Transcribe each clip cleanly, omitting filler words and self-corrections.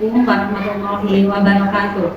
Assalamualaikum warahmatullahi wabarakatuh.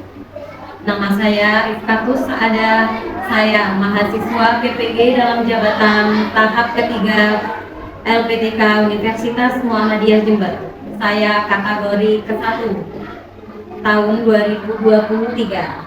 Nama saya Rifkatus Saada. Saya mahasiswa PPG dalam jabatan tahap ketiga LPTK Universitas Muhammadiyah Jember. Saya kategori ke-1 tahun 2023.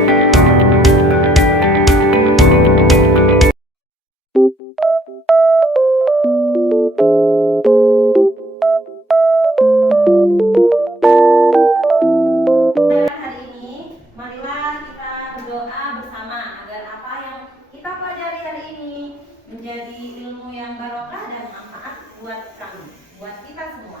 Menjadi ilmu yang barokah dan manfaat buat kami, buat kita semua.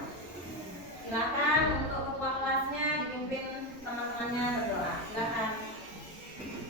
Silakan untuk ketua kelasnya dipimpin teman-temannya berdoa. Silakan.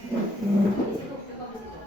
Di situ, cukup di situ.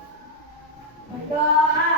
Berdoa.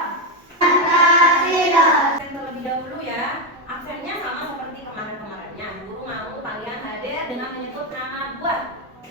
Terlebih dahulu ya, aksennya sama seperti kemarin-kemarinnya. Guru mau kalian hadir dengan menyebut nama buah.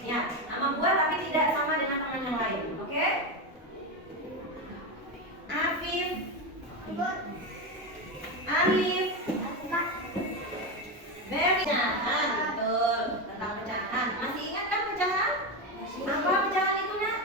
Ya, nama buah tapi tidak sama dengan teman yang lain. Oke? Afif, Alif, pecahan, betul, tentang pecahan. Masih ingat kan pecahan? Apa pecahan itu, Nak?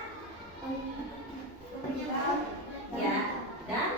Ya, dan?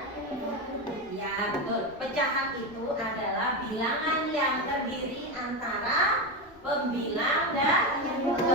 Ya, betul. Pecahan itu adalah bilangan yang terdiri antara pembilang dan penyebut.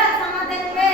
Sama tempe.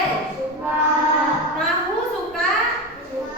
Tahu suka?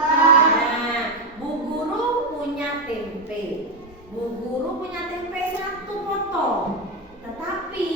Nah, Bu Guru punya tempe. Bu Guru punya tempe 1 potong. Tetapi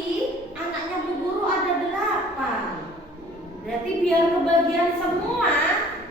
anaknya Bu Guru ada 8. Berarti biar kebagian semua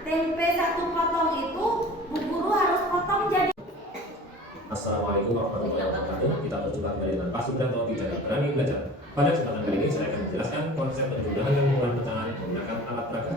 tempe 1 potong itu Bu Guru harus potong jadi. Assalamualaikum warahmatullahi wabarakatuh. Kita berjumpa kembali dengan Pak Subrahto di channel Berani Belajar. Pada kesempatan kali ini saya akan menjelaskan konsep penjumlahan dan pengumpulan pecahan menggunakan alat peraga.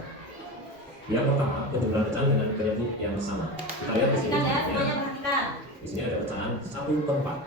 Yang pertama, penjumlahan pecahan dengan penyebut yang sama. Kita lihat di sini. Di sini ada pecahan 1/4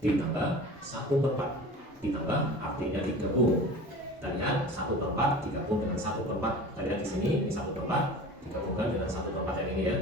ditambah 1/4 ditambah artinya digabung. Kita lihat 1/4 digabung dengan 1/4. Kita lihat di sini ini 1/4 digabungkan dengan 1/4 yang ini ya.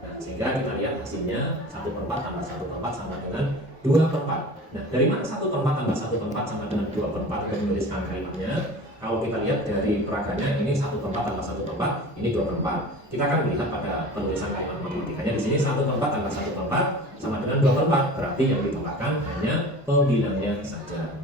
Nah, sehingga kita lihat hasilnya 1/4 tambah 1/4 sama dengan 2/4. Nah, dari mana 1/4 tambah 1/4 sama dengan 2/4 untuk menuliskan kalimatnya? Kalau kita lihat dari peraganya ini 1/4 tambah 1/4 ini 2/4. Kita akan melihat pada penulisan kalimat matematikanya di sini 1/4 tambah 1/4 sama dengan 2/4. Berarti yang ditambahkan hanya pembilangnya saja.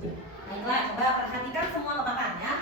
Baiklah, coba perhatikan semua lebakannya.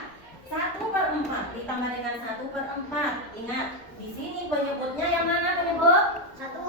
1/4 ditambah dengan 1/4. Ingat, di sini penyebutnya yang mana penyebut? 1.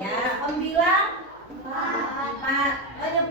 Ya, pembilang 4.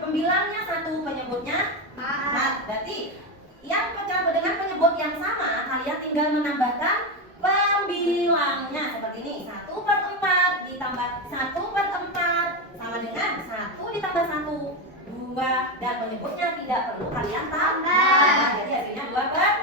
Pembilangnya 1, penyebutnya 4. Berarti yang pecah dengan penyebut yang sama, kalian tinggal menambahkan pembilangnya seperti ini. 1/4 ditambah 1/4 sama dengan 1 ditambah 1, 2, dan penyebutnya tidak perlu kalian tambah. Jadi hasilnya 2/4.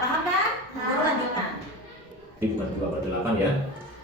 Paham kan? Guru lanjutkan. Ini bukan 2/8 ya.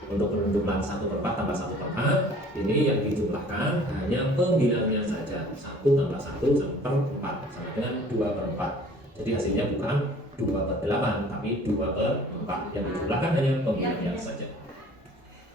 Untuk penentuan 1/4 tambah 1/4 ini yang dijumlahkan hanya pembilangnya saja. 1 tambah 1 1/4 sama dengan 2/4. Jadi hasilnya bukan 2/8 tapi 2/4. Yang dijumlahkan hanya pembilangnya saja.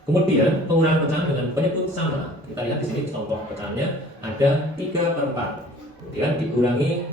Kemudian penggunaan pecahan dengan penyebut sama. Kita lihat di sini contoh pecahannya ada 3/4. Kemudian dikurangi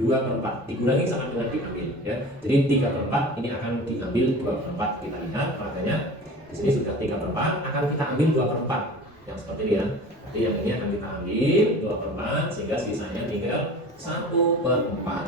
2/4. Dikurangi sama dengan diambil ya. Jadi 3/4 ini akan diambil 2/4. Kita lihat peraganya. Di sini sudah 3/4 akan kita ambil 2/4 yang seperti ini ya. Jadi yang ini akan kita ambil 2/4 sehingga sisanya tinggal 1/4.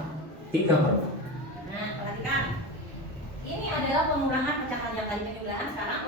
3/4. Nah, perhatikan. Ini adalah pengurangan pecahan yang tadi penjumlahan. Sekarang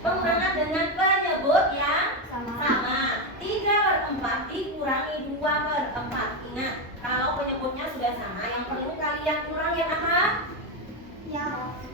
pengurangan dengan penyebut yang sama. 3/4 dikurangi 2/4. Ingat, kalau penyebutnya sudah sama, yang perlu kalian kurangi yang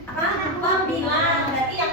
apa? Pembilang. Berarti yang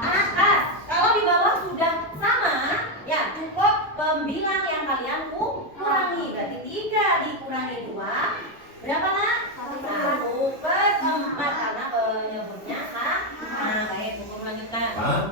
atas. Kalau di bawah sudah sama, ya cukup pembilang yang kalian kurangi. Berarti 3 dikurangi 2 berapa, Nak? 1/4 karena penyebutnya sama. Nah, baik, lanjutkan.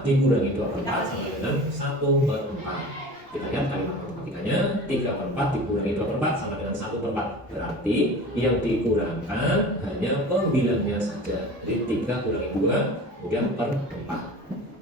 dikurangi 2/4 sama dengan 1/4. Kita lihat kalimat matematikanya, 3/4 dikurangi 2/4 sama dengan 1/4. Berarti yang dikurangkan hanya pembilangnya saja. Jadi 3 kurangi 2 kemudian per 4.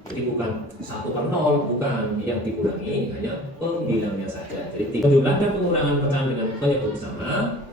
Jadi bukan 1/0, bukan, yang dikurangi hanya pembilangnya saja. Jadi penjumlahan dan pengurangan pecahan dengan penyebut sama.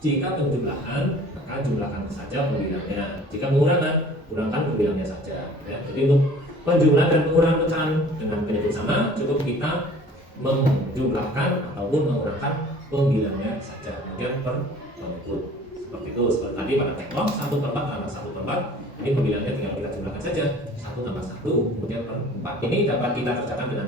Jika penjumlahan maka jumlahkan saja pembilangnya. Jika pengurangan kurangkan pembilangnya saja. Ya, jadi untuk penjumlahan dan pengurangan pecahan dengan penyebut sama cukup kita menjumlahkan ataupun mengurangkan pembilangnya saja, kemudian per penyebut. Seperti itu, seperti tadi pada teknolog 1/4 tambah 1/4, ini pembilangnya tinggal kita jumlahkan saja, 1 tambah 1 kemudian per 4. Ini dapat kita kerjakan dengan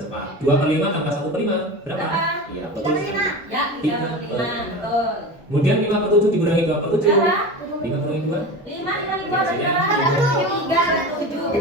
cepat. 2/5 tambah 1/5 berapa? Iya, betul sekali. Ya, 3/5. Betul. Kemudian 5/7 dikurangi 2/7. 5 kurangi 2. 5 kurangi 2 berapa? 3/7. Betul.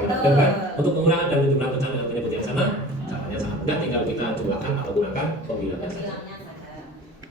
Untuk pengurangan dan penjumlahan pecahan dengan penyebut yang sama, caranya sangat mudah, tinggal kita jumlahkan atau kurangkan pembilangnya saja.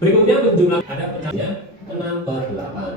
Berikutnya penjumlahan ada pecahannya 6/8.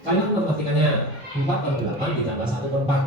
Kalimat matematikanya 4/8 ditambah 1/4.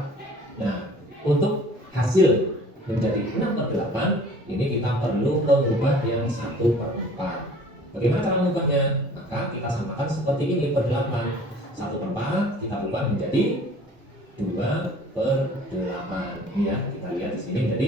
Nah, untuk hasil menjadi 6/8 ini kita perlu mengubah yang 1/4. Bagaimana cara mengubahnya? Maka kita samakan seperti ini per 8. 1/4 kita ubah menjadi 2/8. Ini ya, kita lihat di sini jadi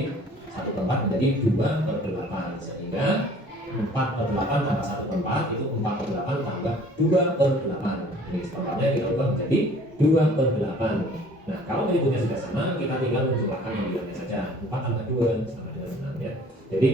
1/4 menjadi 2/8, sehingga 4/8 tambah 1/4 itu 4/8 tambah 2/8. Ini setelahnya kita ubah menjadi 2/8. Nah, kalau menyebutnya sudah sama, kita tinggal menjumlahkan pembilangnya saja. 4 tambah 2 sama dengan 6 ya. Jadi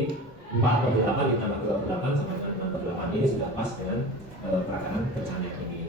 4/8 ditambah 2/8 sama dengan 6/8. Ini sudah pas dengan peragaan pecahan yang ini.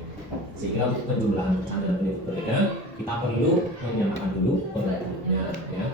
Sehingga untuk penjumlahan pecahan dengan penyebut berbeda, kita perlu menyamakan dulu penyebutnya ya.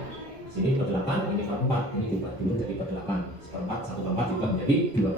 Sini per 8, ini per 4, ini diubah dulu jadi per 8. 1/4 diubah menjadi 2.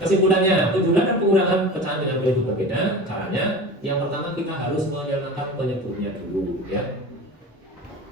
Kesimpulannya, penjumlahan dan pengurangan pecahan dengan penyebut berbeda. Caranya, yang pertama kita harus menyamakan penyebutnya dulu ya.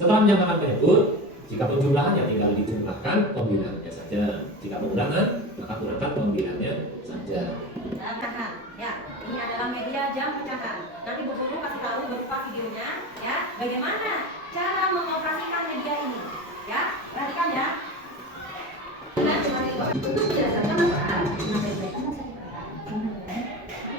Setelah menyamakan penyebut, jika penjumlahan ya tinggal dijumlahkan pembilangnya saja. Jika pengurangan, maka kurangkan pembilangnya saja. Pecahan, ya. Ini adalah media jam pecahan. Nanti Bu Guru kasih tahu berupa videonya, ya. Bagaimana cara mengoperasikan media ini, ya. Perhatikan ya.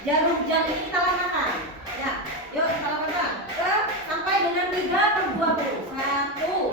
Jarum jam ini kita langkahkan. Ya, yuk kita langkahkan sampai dengan 3/20. 1,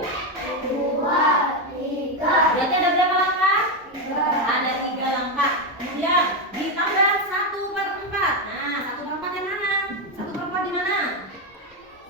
2, 3. Berarti ada berapa langkah? 3. Ada 3 langkah. Kemudian ditambah 1/4. Nah, 1/4 yang mana? 1/4 di mana?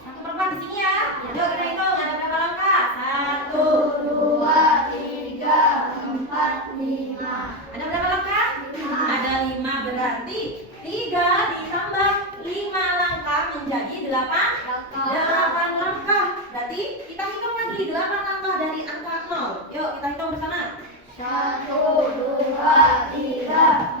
1/4 di sini ya. Yuk kita hitung ada berapa langkah? 1, 2, 3, 4, 5. Ada berapa langkah? 5. Ada 5, berarti 3 ditambah 5 langkah menjadi 8 langkah. Berarti kita hitung lagi 8 langkah dari angka 0. Yuk kita hitung bersama. 1, 2, 3,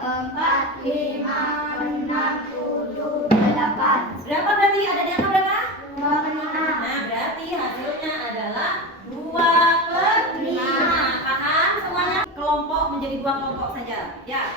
4, 5, 6, 7, 8. Berapa berarti? Ada di angka berapa? 2/5. Nah berarti hasilnya adalah 2/5. Paham semuanya? Kelompok menjadi 2 kelompok saja. Ya.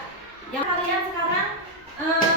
Yang kalian sekarang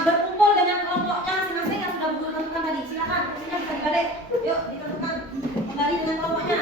berkumpul dengan kelompoknya masing-masing yang sudah Bu tentukan tadi. Silakan, kursinya bisa dibalik. Yuk, ditentukan kembali dengan kelompoknya.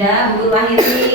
Sudah, Bu Guru akhiri.